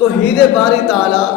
توحید باری تعالیٰ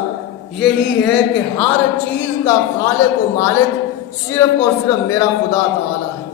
یہی ہے کہ ہر چیز کا خالق و مالک صرف اور صرف میرا خدا تعالیٰ ہے،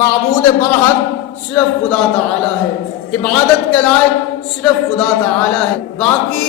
معبود برحق صرف خدا تعالیٰ ہے، عبادت کے لائق صرف خدا تعالیٰ ہے، باقی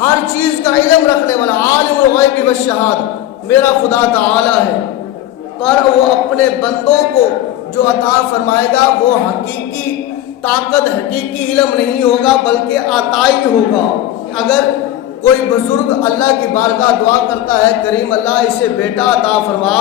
ہر چیز کا علم رکھنے والا عالم الغیب والشہادہ میرا خدا تعالیٰ ہے، پر وہ اپنے بندوں کو جو عطا فرمائے گا وہ حقیقی طاقت، حقیقی علم نہیں ہوگا بلکہ عطائی ہوگا۔ اگر کوئی بزرگ اللہ کی بارگاہ دعا کرتا ہے کریم اللہ اسے بیٹا عطا فرما،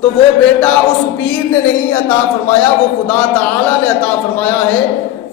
تو وہ بیٹا اس پیر نے نہیں عطا فرمایا، وہ خدا تعالیٰ نے عطا فرمایا ہے۔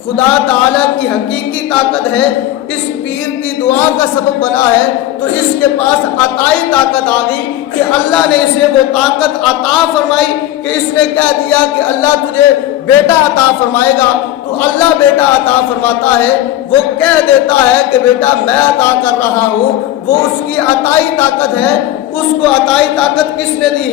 خدا تعالیٰ کی حقیقی طاقت ہے، اس پیر کی دعا کا سبب بنا ہے تو اس کے پاس عطائی طاقت آ گئی کہ اللہ نے اسے وہ طاقت عطا فرمائی کہ اس نے کہہ دیا کہ اللہ تجھے بیٹا عطا فرمائے گا، تو اللہ بیٹا عطا فرماتا ہے، وہ کہہ دیتا ہے کہ بیٹا میں عطا کر رہا ہوں، وہ اس کی عطائی طاقت ہے۔ اس کو عطائی طاقت کس نے دی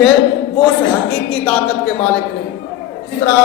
ہے؟ وہ اس حقیقی طاقت کے مالک نے۔ اس طرح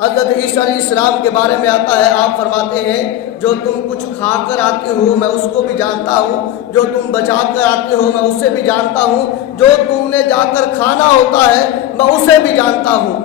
حضرت عیسیٰ علیہ السلام کے بارے میں آتا ہے، آپ فرماتے ہیں جو تم کچھ کھا کر آتے ہو میں اس کو بھی جانتا ہوں، جو تم بچا کر آتے ہو میں اسے بھی جانتا ہوں، جو تم نے جا کر کھانا ہوتا ہے میں اسے بھی جانتا ہوں۔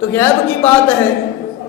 تو غیب کی بات ہے،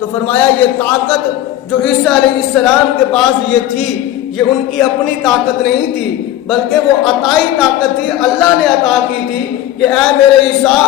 تو فرمایا یہ طاقت جو عیسیٰ علیہ السلام کے پاس یہ تھی، یہ ان کی اپنی طاقت نہیں تھی بلکہ وہ عطائی طاقت تھی، اللہ نے عطا کی تھی کہ اے میرے عیسیٰ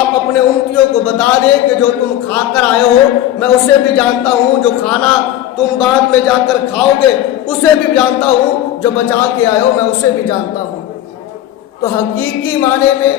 آپ اپنے امتیوں کو بتا دیں کہ جو تم کھا کر آئے ہو میں اسے بھی جانتا ہوں، جو کھانا تم بعد میں جا کر کھاؤ گے اسے بھی جانتا ہوں، جو بچا کے آئے ہو میں اسے بھی جانتا ہوں۔ تو حقیقی معنی میں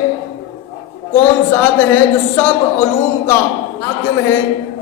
کون ذات ہے جو سب علوم کا حاکم ہے،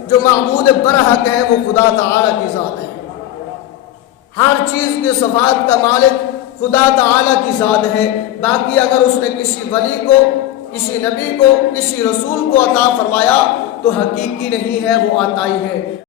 جو معبود برحق ہے، وہ خدا تعالیٰ کی ذات ہے۔ ہر چیز کے صفات کا مالک خدا تعالیٰ کی ذات ہے۔ باقی اگر اس نے کسی ولی کو، کسی نبی کو، کسی رسول کو عطا فرمایا تو حقیقی نہیں ہے، وہ عطائی ہے۔